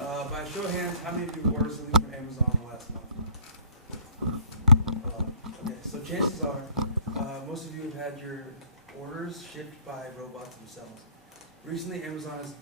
By show of hands, how many of you ordered something from Amazon in the last month? Okay, so chances are, most of you have had your orders shipped by robots themselves. Recently, Amazon has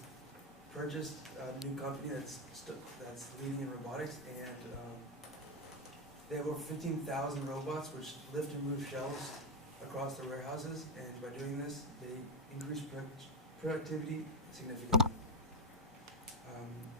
purchased a new company that's leading in robotics, and they have over 15,000 robots which lift and move shelves across their warehouses, and by doing this, they increase productivity significantly.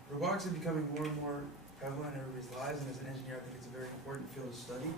Robotics is becoming more and more prevalent in everybody's lives, and as an engineer, I think it's a very important field of study.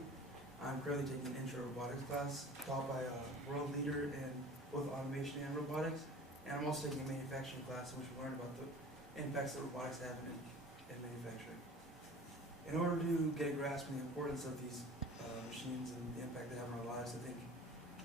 I'm currently taking an intro robotics class taught by a world leader in both automation and robotics, and I'm also taking a manufacturing class in which we learn about the impacts that robotics have in manufacturing. In order to get a grasp on the importance of these machines and the impact they have on our lives, I think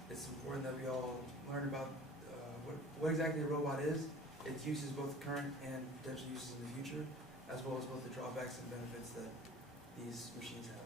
it's important that we all learn about what exactly a robot is, its uses, both current and potential uses in the future, as well as both the drawbacks and benefits that these machines have.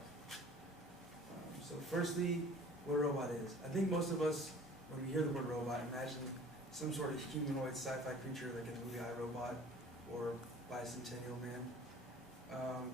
So firstly, what a robot is. I think most of us, when we hear the word robot, imagine some sort of humanoid sci-fi creature like in the movie iRobot or Bicentennial Man.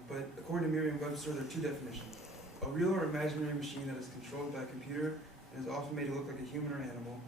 But according to Merriam-Webster, there are two definitions. A real or imaginary machine that is controlled by a computer and is often made to look like a human or animal.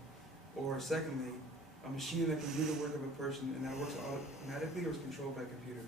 Or secondly, a machine that can do the work of a person and that works automatically or is controlled by a computer.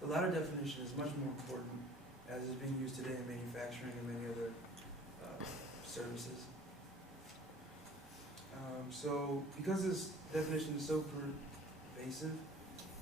The latter definition is much more important as is being used today in manufacturing and many other services. So because this definition is so pervasive,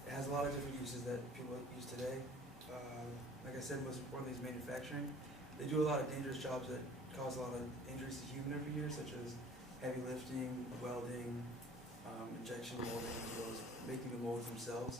it has a lot of different uses that people use today. Like I said, most importantly is manufacturing. They do a lot of dangerous jobs that cause a lot of injuries to humans every year, such as heavy lifting, welding, injection molding, as well as making the molds themselves.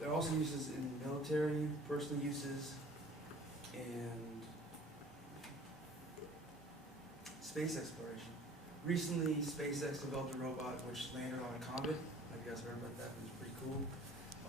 There are also uses in military, personal uses, and space exploration. Recently, SpaceX developed a robot which landed on a comet. Have you guys heard about that? It was pretty cool.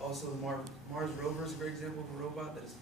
Also, the Mars rover is a great example of a robot that is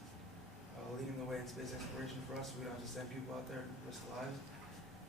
leading the way in space exploration for us. We don't have to send people out there and risk lives.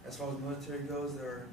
As far as military goes, there are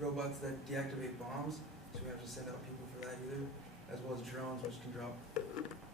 robots that deactivate bombs, so we have to send out people for that either, as well as drones which can drop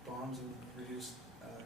bombs and reduce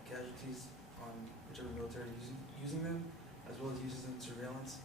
casualties on whichever military is using them, as well as uses in surveillance.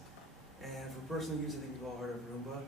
And for personal use, I think we've all heard of Roomba,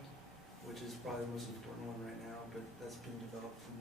which is probably the most important one right now, but that's being developed and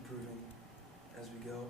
improving as we go.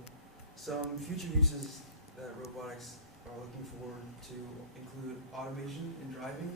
Some future uses that robotics are looking forward to include automation in driving,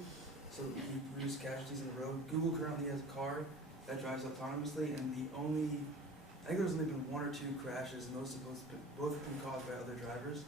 so we can reduce casualties on the road. Google currently has a car that drives autonomously, and I think there's only been one or two crashes, and those have both been caused by other drivers.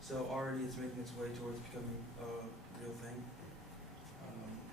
So already it's making its way towards becoming a real thing.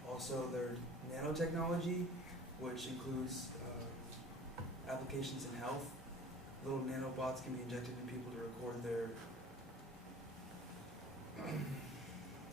Also, there's nanotechnology, which includes applications in health. Little nanobots can be injected in people to record their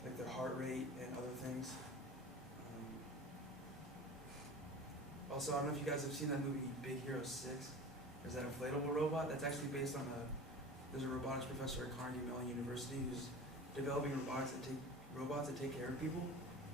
like their heart rate and other things. Also, I don't know if you guys have seen that movie Big Hero 6. There's that inflatable robot that's actually based on there's a robotics professor at Carnegie Mellon University who's developing robots that take care of people,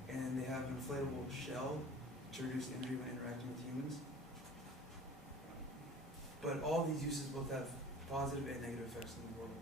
and they have an inflatable shell to reduce injury when interacting with humans. But all these uses both have positive and negative effects in the world.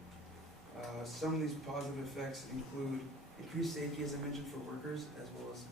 Some of these positive effects include increased safety, as I mentioned, for workers as well as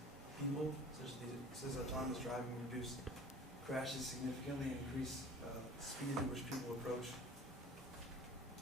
people, such as autonomous driving will reduce crashes significantly and increase speed at which people approach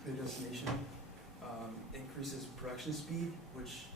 their destination. Increases production speed, which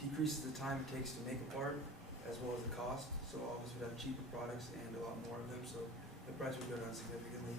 decreases the time it takes to make a part, as well as the cost. So all of us would have cheaper products and a lot more of them, so the price would go down significantly.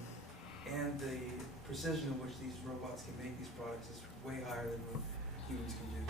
And the precision in which these robots can make these products is way higher than what humans can do.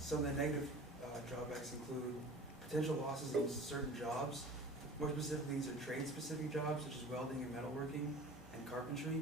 Some of the negative drawbacks include potential losses of certain jobs. More specifically, these are trade-specific jobs such as welding and metalworking and carpentry.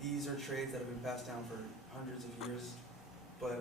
These are trades that have been passed down for hundreds of years, but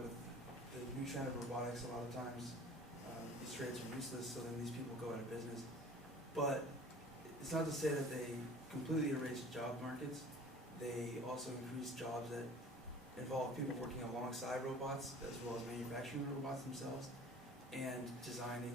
with the new trend of robotics, a lot of times these trades are useless, so then these people go out of business. But it's not to say that they completely erase job markets. They also increase jobs that involve people working alongside robots, as well as manufacturing robots themselves, and designing,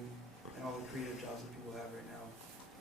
and all the creative jobs that people have right now.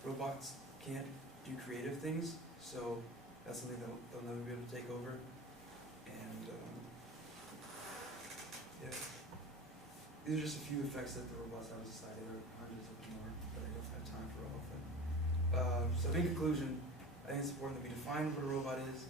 Robots can't do creative things, so that's something that they'll never be able to take over. And yeah, these are just a few effects that the robots have on society. There are hundreds of more, but I don't have time for all of them. So in conclusion, I think it's important that we define what a robot is,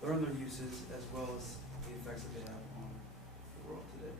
learn their uses, as well as the effects that they have on the world today.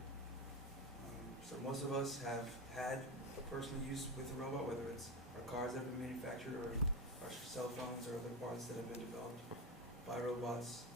So most of us have had personal use with a robot, whether it's our cars that have been manufactured or our cell phones or other parts that have been developed by robots.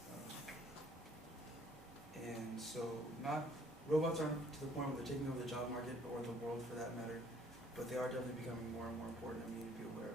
And so robots aren't to the point where they're taking over the job market or the world for that matter, but they are definitely becoming more and more important and we need to be aware of